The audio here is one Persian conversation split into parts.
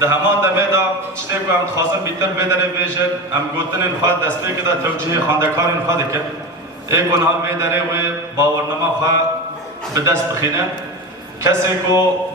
ده همان دمه دا چطور که هم خواستم بیتر بدره بیشن هم گوتن خواهد دست بی که دا توجیه خاندکار خواهد که ای گناه بدره و باورنما خواهد به دست بخینه کسی که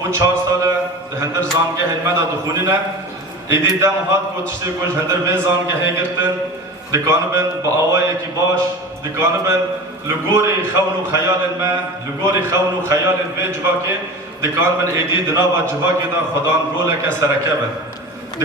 بود 4 ساله هندر زانگه هلمه دا دخونینه ایدی دم هات کو تشتی کوش هندر به زانگه هگرتن دکانبن با آوایی که باش دکانبن لگوری خون و خیال ما لگوری خون و خیال به جواکی دکانبن ایدی دنابا جواکی دا خدان روله که سرکه بن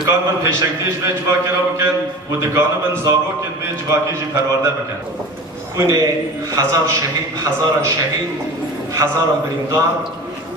دکانبن پیشنگیش به جواکی را بکن و دکانبن زاروکن به جواکی جی پرورده بکن خونه هزار شهید هزار بریندار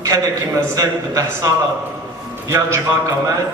کده که مزن به 10 ساله یا جواک آمد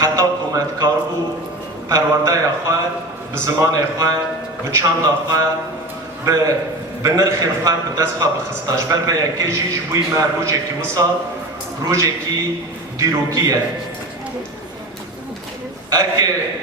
حتی کمکار بود پرونده خواهد به زمان خواهد به چند خواهد به نرخ خواهد به دست خواهد بخستاش بر به یکی جیش بوی ما روژه که مثال روژه که دیروگیه اگه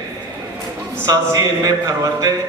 سازی می پرونده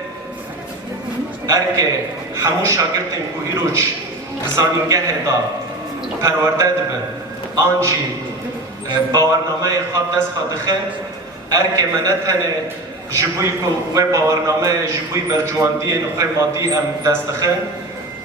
اگه همون شاگردین که ایروچ بزانینگه دا پرونده دبن آنجی باورنامه خواب دست خواهد خند ارکه منتنه جبوی کو و باورنامه جبوی برجواندی نخوی مادی ام دست خند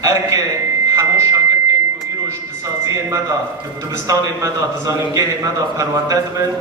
ارکه همون شاگردین کو ایروش دسازی مدا دبستان مدا دزانینگه مدا پرونده دبن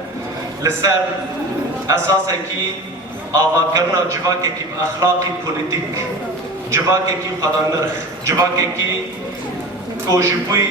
لسر اساسه کی آوا کرنا جواکه کی اخلاقی پولیتیک جواکه کی خدا نرخ جواکه کی کو جبوی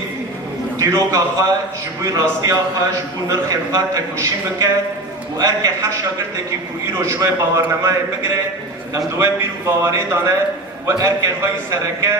دیروگا خواه جبوی راستی خواه جبوی نرخ خواه تکوشی بکه و ارگه هر شاگرده که بویی رو جوی باورنامه بگره هم دوی بیرو باوری دانه و ارگه خواه سرکه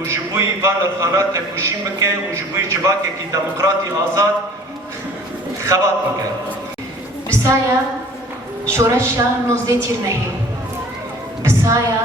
و جبوی وان نرخانه تکوشی بکه و جبوی جواکه که دموکراتی آزاد خبات بکه بسایا شورشا نوزده تیر نهی بسایا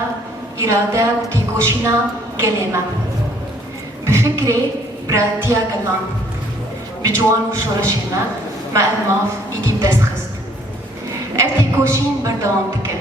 اراده و تکوشینا گلیمه بفکره براتیا گلان بجوان و شورشی ما الماف ایدی بدست خست افتی کوشین بردوام دکن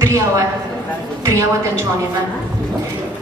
دریاوه دا جوانی من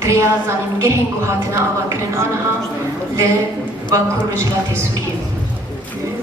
دریا زانیم گهنگو هاتنا آوا کرن آنها لباکور رجلات سوریه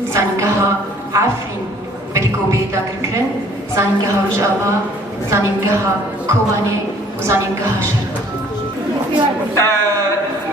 زانگها عفرین بدیگو بیدا کرن زانگها رجاوا زانگها کوانه و زانگها شرق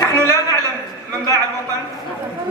نحن لا نعلم من باع الوطن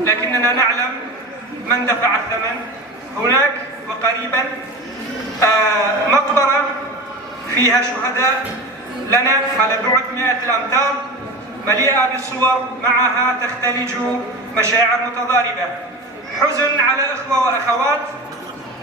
لكننا نعلم من دفع الثمن هناك وقريبا مقبرة فيها شهداء لنا على بعد 100 الأمتار مليئة بالصور معها تختلج مشاعر متضاربة حزن على إخوة وأخوات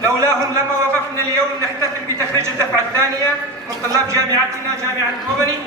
لولاهم لما وقفنا اليوم نحتفل بتخريج الدفعة الثانية من طلاب جامعتنا جامعة كوبني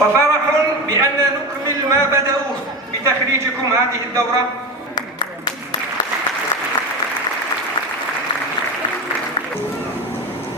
وفرح بأن نكمل ما بدأوه بتخريجكم هذه الدورة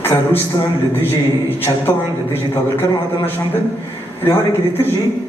تروستان لدیجی چتان لدیجی تابر کردن هذا مشاندن لحالی که دیترجی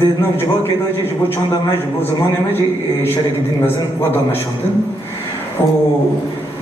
دنام جواب که داجی جبو چند ماج جبو زمان ماج شرک دین مزن و دام مشاندن و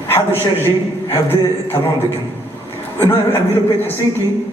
هذا شرجی هبده تمام دکن. انا امیرو بیت حسین کی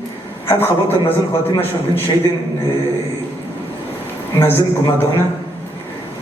اب خبرت مزن خاطی مشاندن شهیدن مزن کمدانه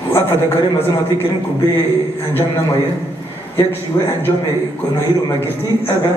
و افداکاری مزن هاتی کردن که به انجام نمایه یک شیوه انجام کنایی رو مگرتی ابا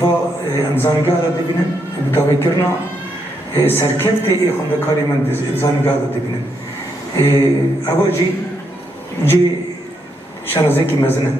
با زانگاه را دبینن بداوی کرنا سرکفت خواندکاری من زانگاه را دبینن اوا جی شنازه کی مزنه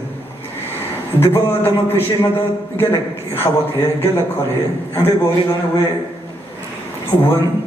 دبا دما پیشی مدا گلک خبات هیا گلک کار هیا هم به باری دانه و وان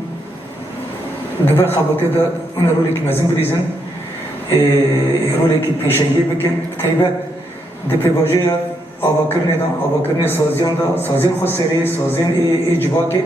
دبا خباته دا اون رولی که مزن بریزن رولی که پیشنگی بکن تایبه دپی باجه آوا کرنه دا آوا کرنه سازیان دا سازیان خود سری سازیان ایجبا که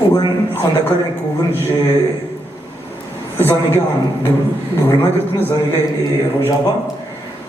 اون خواندکارین که اون زانیگه هم دورمه گرتنه زانیگه روژابا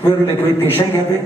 و رولی که پیشنگ هبه